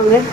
องเลย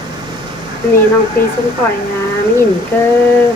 นี่น้องปีซุ้มก่อยนะไม่หินก็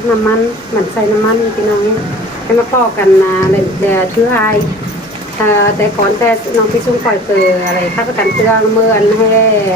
น้ำมันเหมือนใส่น้ำมันพี่น้องนี่ให้มาพอกันนะเดี๋ยวชื่อไอแต่ก่อนแต่น้องปีซุ้มก่อยเปิดอะไรข้าประกันเตือนเมื่อให้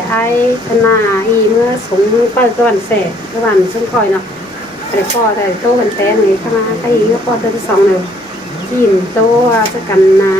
ไอ้ธนาอีเมื่อสงเปิดตะวันแสกตะวันซุ้มก่อยเนาะแต่พ่อแต่โตกันแต่หน่อยข้ามาไอ้เมื่อพ่อเติมสองเลยหินโตจะกันนา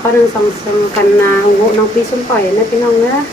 พอหนึ่งสองกันนาโอ้โหน้องปีซุ้มก่อยนะพี่น้องเนอะ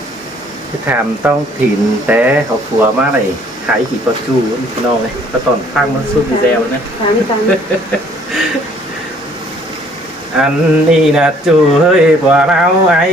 จะถามต้องถิ่นแต่เขาขัวมากเลยขายกี่ประจูนี่พี่น้องเลยก็ตอนฟังมันสู้ดีเซลนะอันนี้นะจูเฮ้ยบ่เราไอ้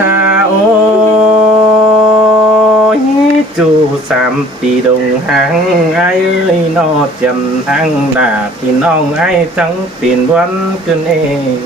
ข้าโอ้ยจู3 ปีดงหางไอ้เอ้ยนอจำทางดาที่น้องไอ้จังเปลี่ยนวันขึ้นเอง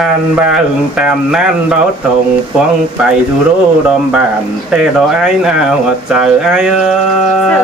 อันบ้าอึงตามนั่นเบาตรงฟองไปดูโรดอมบานแต่ดอกไอ้หน้าหัวใจไอ้เอ้ย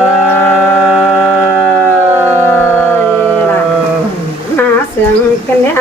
มาเสียงกันเนี่ย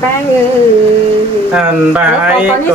แป้งเอ้ยอันบ้าไอ้ก็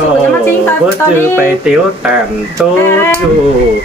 บ่จือไปเตี้ยวตันโตจู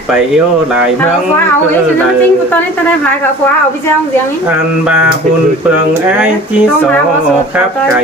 ไปเอี้ยวหลายเมืองก็ได้ตอนนี้ตอนนี้หายกับฟ้าเอาพี่เจ้าเสียงนี้อันบ้าบุญเปลืองไอ้ที่สองครับไก่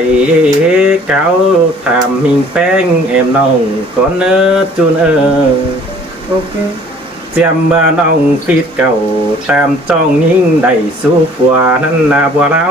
เก้าถามหิงแป้งแอมน้องก่อนเนื้อจูนโอเคจำบ้าน้องคิดเก่าตามจ้องยิ่งได้สู้ฝัวนั่นนาบัวเรา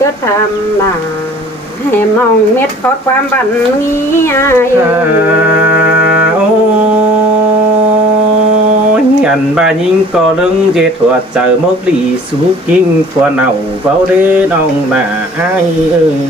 ก็ทำหนาให้มองเม็ดขอความบันงี้โอ้ยอันบ้ายิงก็ลึงเจ็ดหัวใจมกลีสูกิ้งฝัวเน่าเบาเด้น้องหน้าไอ้เอ้ย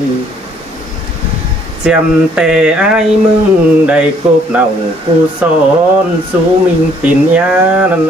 จำแต่ไอ้มึงได้กบเน่ากูสอนสู้มิงปิ่นยานั่น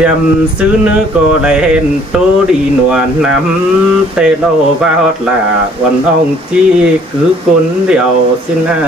จำซื้อเนื้อก็ได้เห็นตัวดีหนวลน้ำแต่เราบ้าฮอดละวันอ่องจีคือคนเดียวสิ้นห้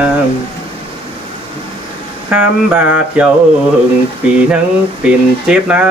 ามบาดเจ้าหึงปีนังปิ่นเจ็บนะ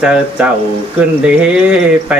เจ้าขึ้นเดไป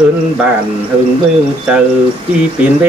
อื่นบ้านหึงมือเจอปีปิ่นเด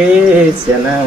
เสียนะ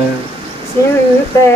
สิ้นแต่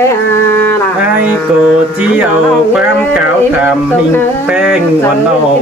ไอ้ก็จีเอาความเก่าทำมิ่งแป้งวันน้อง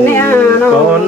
คน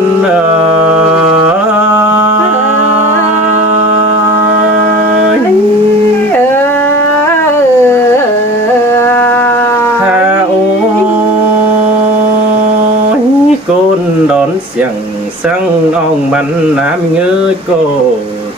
คนดอนเสียงสังน้องมันน้ำเงยโก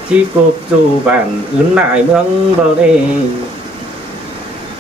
ที่กบจูบ้านอื่นหลายเมืองบ่ได้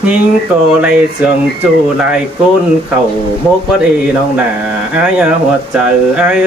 ยิ่งก็เลยเสื่องจูลายก้นเข่ามกวัดน้องหนาอายหัวใจอาย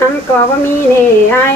นั่นก็ว่ามีนี่อาย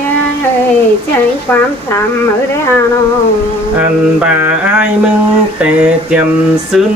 แจ้งความทำได้น้องอันบ่าอายมึงแต่จำซึ้ง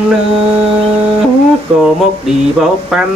ก็มกดีบ่ปัน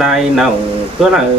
ได้เน่าก็เลย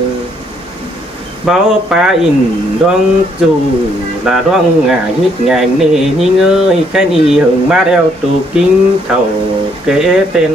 เบาปลาอินดวงจูlà đoan ngà hít ngàn nề như ngơi cái ni hưởng mát eo tù kinh thầu kế tên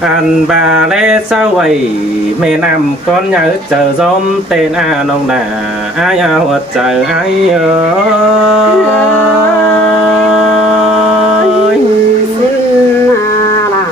anh bà lẽ sao vậy mẹ nằm con nhớ chờ gióm tên nông nà ai hoặc chờ ai ơi xin là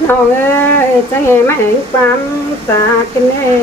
nông ơi chẳng nghe mấy quan ta cái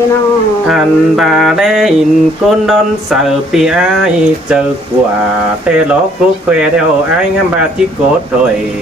nó anh bà lẽ in con đón sợ pi ai chờ quả tê ló cố khoe đeo ai ngắm bà chỉ cốt rồi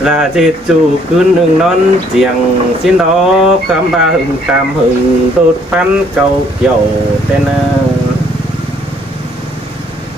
là chết chủ cứ nương non chiang xin đó khám ba hừng tam hừng tốt phán cầu kiểu tên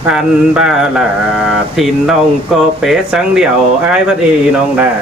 anh ba là thìn nông có bé sáng điệu ai bắt y nông đà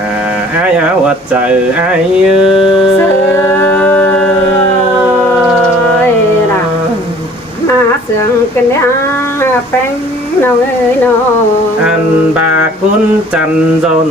ai áo vật trời ai ơi là mà sướng cái này bánh น้องเอ้ยน้อง อันบากุนจันจน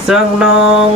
เสื่องน้อง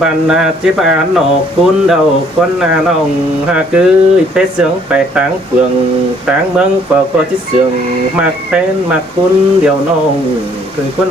บันนาจิบานนอกกุนเอาคนนาน้องหาคือเพชรเสืองไปต่างเปลืองต่างเมืองก็จิเสืองมักเป็นมักกุนเดียวน้องคือคน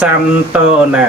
ซ้ำโตหน้า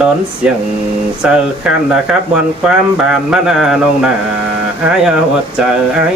ดอนเสียงเสือคันนะครับวันความบานมานาน้องหน้าอายเอาใจไอ้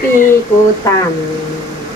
ปีกูตัน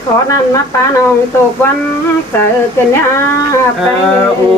ขอนั้นมาป้าน้องตกวันเจอกันยาไป โอ้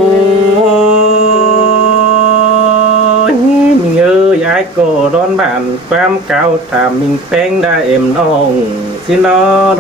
ยmình ơi ai cô đón bạn quam cao thả mình tên đã em nong xin nó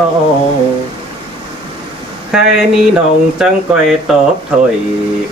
hai ni nong chẳng quay tốt thôi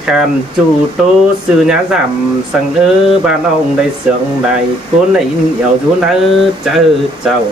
khan chủ tô sư nhã giảm sang ơ ban ông đây sướng này cuốn này nhiều chú nơ chờ chầu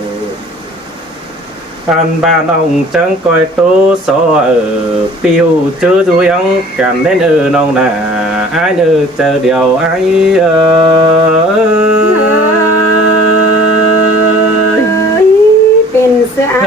anh ban ông chẳng coi tô so ở piu chưa chú ông cảm đến nong là ai nhớ chờ điều aiเป็นเสื้ออา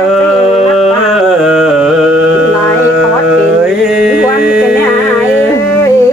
ลายคอดเป็นวันเป็นไอ้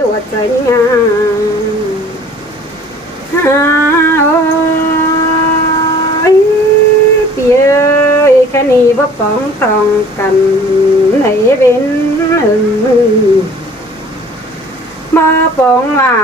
หัวใจงามเปียแค่นี้บ่ป้องตองกันไหนเป็นมาป้องว่า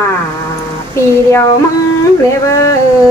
ปีเดียวมึงเนเว้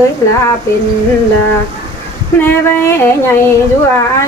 ยลาเป็นดาเนเว้ยใหญ่ดูไอ้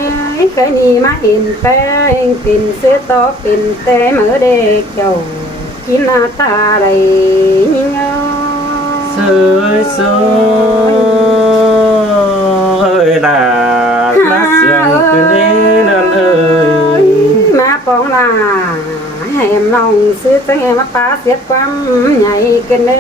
แค่นี้มาเห็นแป้งเป็นเสื้อต่อเป็นแต่เมื่อเด็กเจ้ากินหน้าตาอะไรยิ่งเอาสวยสวยล่ะมาเสียงคืนนี้นั่นมาป้องลาแหมน้องซื้อจังแหมาป้าเสียความใหญ่กันเล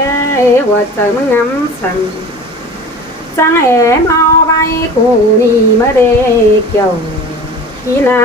ยหัวใจมึงงำสั่งจังแหมเอาใบกูนี่เมื่อเด็กเกี่ยวที่นา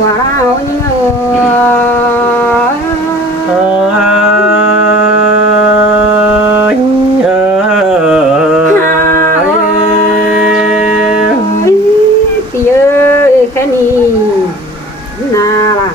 ว่าเรายิ่งปีเอ้ยแค่นี้นาละ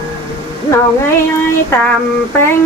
น้องเอ้ยตามเป็น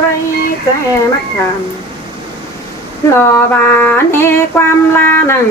ไว้ใจมักทำรอบานเอความลานัง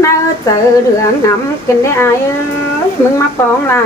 เนื้อเจอเดืองงำกันได้ไอ้มึงมาป้องลา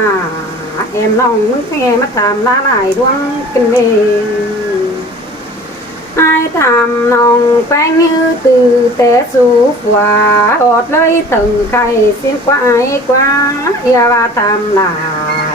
เอ็มน้องมึงแค่มาทำลาหลายดวงกันเองไอ้ทำน้องแป้งยื้อตือแต่สูบว่าอดเลยถึงใครเสียงกว่าไอ้กว่าอย่าว่าทำลา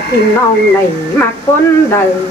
ที่น้องไหนมาคนเดิม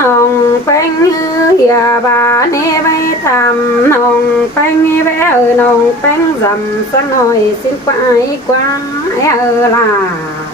น้องแป้งอย่าบาเนไปทำน้องแป้งแววน้องแป้งรำสักหน่อยสิ้นกว่าไอ้กว่าล่ะ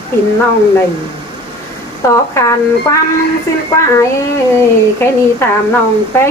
ที่น้องไหนตอบขันความสิ้นกว่าไอ้แค่นี้ถามน้องแป้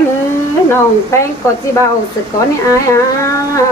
งก็จีเบาสึกก่อนนี่ไอ้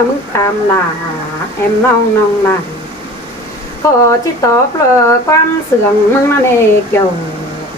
มึงทำล่ะแอมน้องล่ะขอจิตตอบเลยความเสื่อมมึงมาเด็กเกี่ยว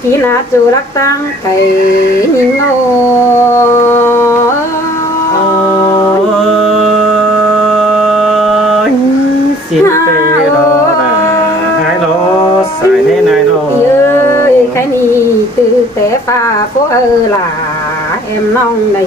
ที่นาจูรักตั้งไก่ยิงโง่สิเตโรนาไอ้โลสายในนายโลเย้ยแค่นี้ตื่นแต่ฟ้าโฟล่ะเอ็มน้องใน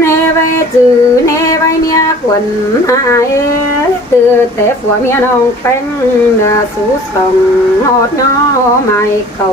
เนไว้จือเนไว้เมียขวัญหายตื่นแต่ผัวเมียน้องแป้งสูสองหอดน้อไม่เก่า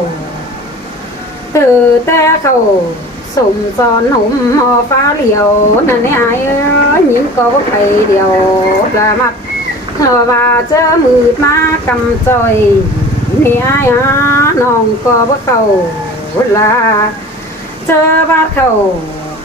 ตื่นแต่เขาสมซอนหุ่มหอฟ้าเหลียวนั่นไอ้ยิ้มก็ไปเดียวละมัดว่าเจอมืดมากำจอยนี่ไอ้น้องก็บ่เก่าละเจอบ้านเขา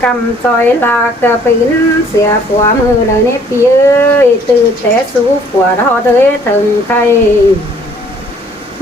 กำจอยลากแต่ปีนเสียผัวมือเลยเนี่ยปีเอ้ยตื่นแต่สูผัวทอเธอถึงใคร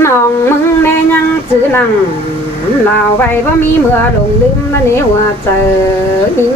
น้องมึงแม่ยังจื้อนังลาวไปว่ามีเมื่อลงลืมนั่นเองว่าเจอหิ้ง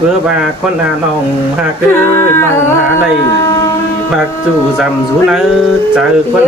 เบื่อบาคนน้องหาเกินน้องหาในบากจู่จำจู่เนื้อเจอคน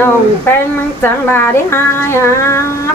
น้องแป้งมัน จังบาได้หาย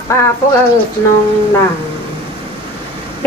ป่าพวกน้องด่า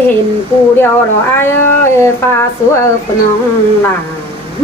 เห็นกูเดียวดอกไอ้เอ้ยป่าสวยน้องด่า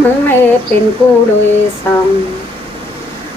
มึงไม่เป็นกูโดยสอง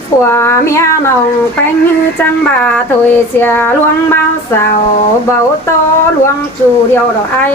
ผัวเมียน้องแป้งจังบาถอยเสียลวงเบาสาวเบาโตลวงจูเดียวดอกไอ้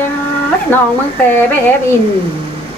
น้องมึงแต่แบบอิน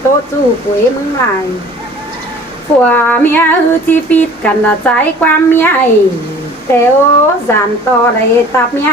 โตจูกุยมึงหลายผัวเมียที่ปิดกันละใจความเมียแต่โอ้สานต่อได้ตับเมีย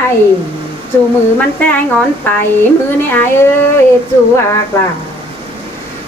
จูมือมันแจ้งงอนไปมือในไอเอ้ยจูหากล่ะ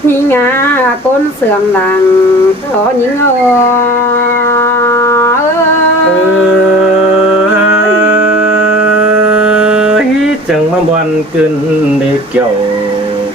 ยิงาก้นเสื่องดังต่อยิงจังมาบวันกึนเด็กเกี่ยว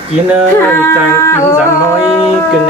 กินจังกินจังน้อยกึน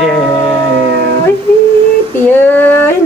เตี้ย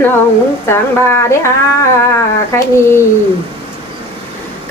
น้องมึงจังบาได้หาใครนี่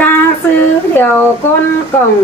กาซื้อเดียวก้นกล่อง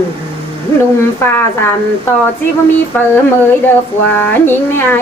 หนุ่มป่าสันต่อที่ว่ามีเปิดเมยเด้อผัวยิงในไอ้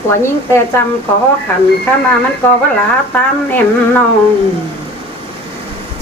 ผัวยิงแต่จำขอขันข้ามามันก็ว่าลาตามแอมน้อง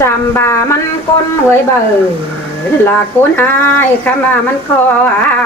จำบามันก้นหวยเบอลาก้นอายข้ามามันคอ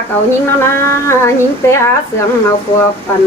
เก่ายิงแล้วนะยิงแต่เสื่อมเอาพวกปัน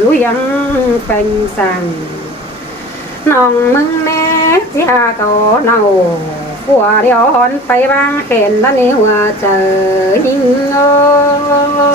รู้ยังเป็นสั่งน้องมึงแม่ที่เก่าเนาผัวเดียวหอนไปบ้างเห็นด้านนี้หัวเจอยิง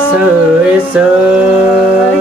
เสยเสย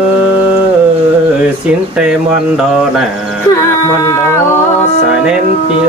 สินเตมันดอหนามันดอสายเน้นปี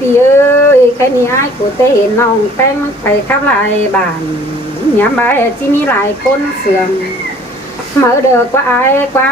ปีเอ้ยแค่นี้ไอ้กูจะเห็นน้องแป้งไปขับลายบ้านย้ำไปที่มีหลายคนเสื่อมเมื่อเด็กว่าไอ้กว่า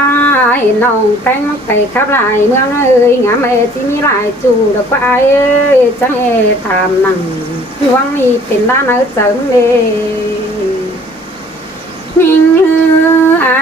เห็นน้องแป้งไปขับลายเมืองเอ้ยย้ำไปที่มีหลายจูเด็กว่าไอ้เอ้ยจังเอทำหนังวังนี้เป็นด้านเอเจิงเลยยิงไอ้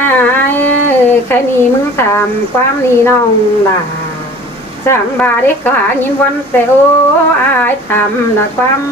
แค่นี้มึงทำความนี้น้องด่าจังบาได้ก็หายินวันแต่โอ้อายทำละความ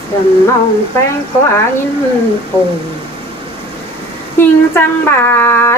เสื่อมน้องแป้งก็หายินปูยิงจังบา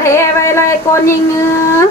ได้ไปเลยก็ยิง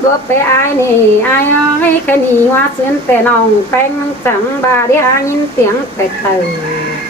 บัวไปอายนี่อายเอ้ยแค่นี้ว่าเสื่อมแต่น้องแป้งจังบาได้หายินเสียงแต่เติ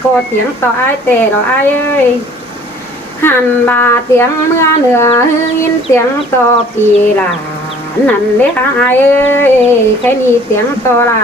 ก็เสียงต่ออายแต่เราอายเอ้ยหันบาเสียงเมื่อเหนือยินเสียงต่อปีลานั่นเด้อไอ้แค่นี้เสียงต่อลา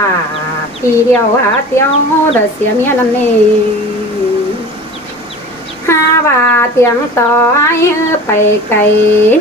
ปีเดียวหาเตียวเดเสียเมียนั่นเอง5 บาทเตียงต่อไอ้ไปไก่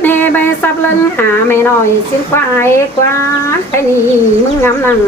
เนใบซับเล่นหาไม่น้อยสิ้นกว่าไอ้กว่าแค่นี้มึงงามนั่ง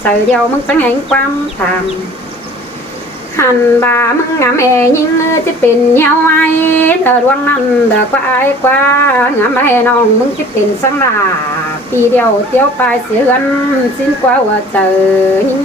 ใส่เดียวมึงจะแห่งความทำหันบามึงงามยิงจะเป็นเหี้ยวไอ้เธอดวงนั้นเด็กว่าไอ้กว่างามให้น้องมึงจะเป็นสังลาปีเดียวเที่ยวไปเสียกันสิ้นกว่าว่าเจอยิง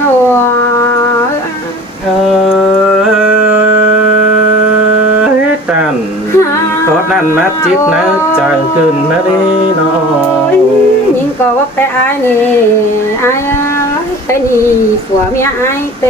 ตันขอนั่นมาจิตนะใจขึ้นนะดิน้องยิงก็ว่าแต่ไอ้นี่ไอ้แค่นี้ผัวเมียไอ้เต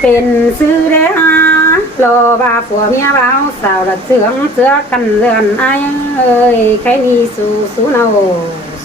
เป็นซื้อเด้โลบาผัวเมียเบาสาวละเสืองเสือกันเรือนไอ้เอ้ยแค่นี้สู้เนา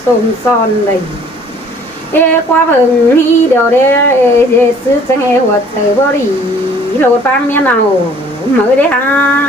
สมซ้อนเลยกว่าเพิ่งนี่เดี๋ยวเด้ซื้อจังหัวเธอบริโลดปังเมียเนาเมื่อได้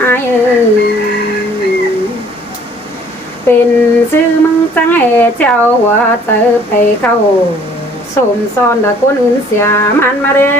ไอ้เอ้ยเป็นซื้อมึงจังเจ้าหัวเธอไปเข้าสมซ้อนแต่คนอื่นเสียมันมาเร่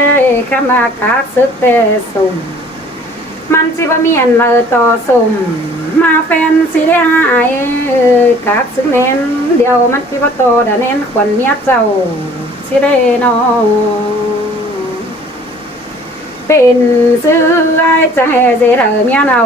ข้ามากากซึกแต่สมมันสิบะเมียนเลยต่อสมมาแฟนสิได้หายกากซึกเน้นเดี๋ยวมันสิบะโตแต่เน้นขวัญเมียเจ้าสิได้นอเป็นซื้อไอ้จะให้เจริญเมียเนา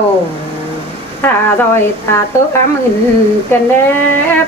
ถ้าดอยถ้าตัวกำอื่นกันเด้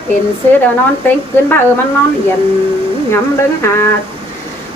เป็นซื้อเดี๋ยวนอนเต็งขึ้นบ้ามันนอนเอียนงำเดินหา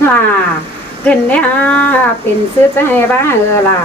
ล่ะขึ้นเนี่ยเป็นซื้อจะให้บ้าล่ะ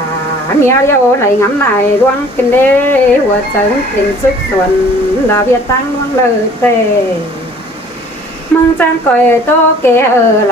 เมียเดียวไหลงำไหลดวงกันเด้หัวใจเป็นสุขส่วนดาวเบียตั้งดวงเลยแต่มึงจังก่อยโตแก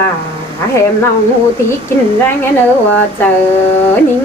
ล่ะแหมน้องหูที่กินแรงเนื้อหัวใจนิ่ง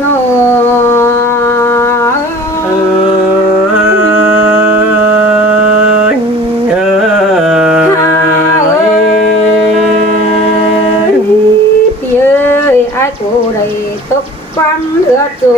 กูได้ตกความเหลือจู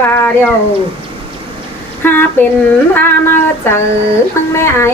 ว่าเดียวหาเป็นท่ามาเจอมึงได้ไอ้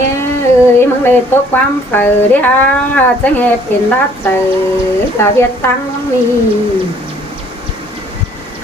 เอ้ยมึงได้ตกความเฝ่อได้ฮะจะแง่เป็นรักเจอตาเวียดตั้งนี้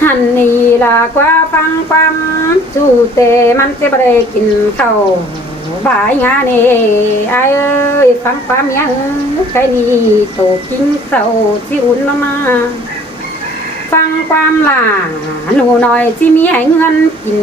หันนี่ละกว่าฟังความจูเตมันจะไปกินข้าวบ่ายงานนี่ไอ้เอ้ยฟังความยังใครนี่โตกินเต่าที่อุ่นมาฟังความหลาหนูหน่อยที่มีให้เงินกิน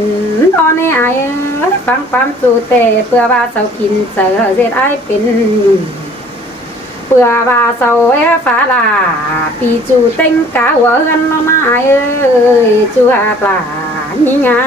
ตอนนี้ไอ้เอ้ยฟังความจูเตเพื่อว่าเสากินเสือเสร็จไอ้เป็นเพื่อว่าเสาเอฟ้าลาปีจูเต็งกะหัวเงินมาไอ้เอ้ยจูหาปลานี่งา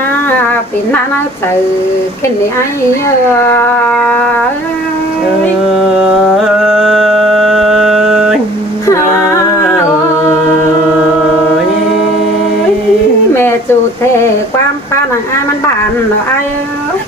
เป็นหน้าเจอขึ้นในไอ้เอ้ยแม่จูเทความป้าหนังไอ้มันบานหน่อยไอ้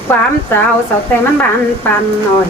ความเจ้าเสาแต่มันบานปันหน่อย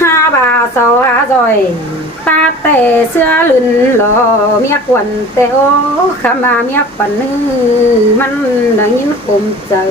ห้าบาเสาหาจอยป้าแต่เสื้อลื่นหล่อเมียกวนแต่โอ้ขมาเมียปันนึมันดังยินคมเจอ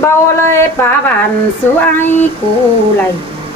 เบาเลยป้าบานสวยกูไหล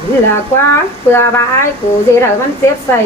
เหลือกว่าเพื่อบายกูจะเถอะมันเจ็บใส่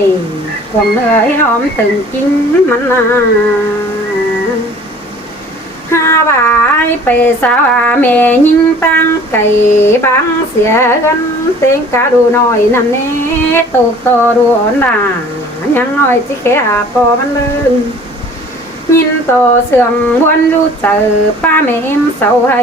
ควงเหนื่อยหอมถึงกินมันนาห้าบายไปสาวแม่ยิงตั้งไก่บังเสียกันเต็งกะดูหน่อยนั่นเน่ตกต่อดูอ่อนหนายังน้อยจิแค่ปอมันลืมยินต่อเสื่อมวนรู้เจอป้าแม่เอ็มเสาให้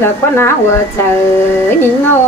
แล้วก็น้าหัวเจอยิงงอ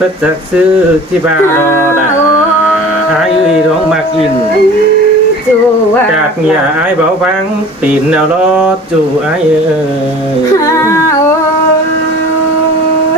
ประจักษ์ซื้อที่บ้านรอได้อายุร้องมากอินจากเมียไอ้เบาบังปีนเอาล้อจูไอ้เอ้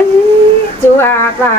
ยจูอาปลา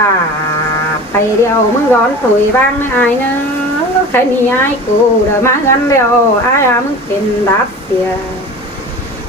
ไปเดียวมึงร้อนถุยบ้างไอ้เนอะใครมีไอ้กูเดี๋ยวมาเงินเดียวไอ้มึงเป็นดับเบีย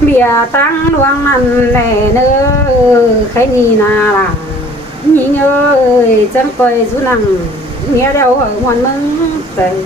เบียตั้งดวงมันแน่เนอะใครมีนาล่ะnhìn ơi chẳng coi chú nằng nghe đâu ở ngoài mừng tình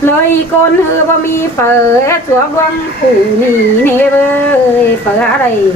lời con hư bao mi phở chúa đoan phủ nì nè ơi phở ở đây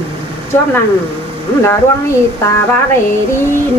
chúa nằng đã đoan mi ta ba đây đi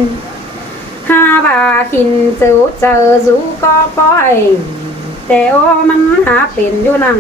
ha bà khinh chú chờ chú có bói tèoมันหาเป็นอยู่นัง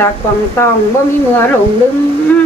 ดักกวางตองบ่มีเมื่อลงดึง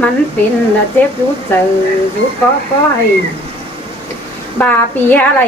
มันเป็นละเจ็บรู้เจอรู้ก็บอยบาปีอะไร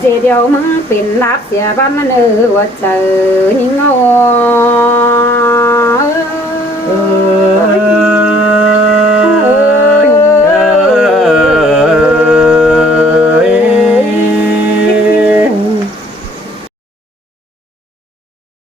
เจเดียวมึงเป็นรับเสียบ้านมันว่าเจอยิ่งงอ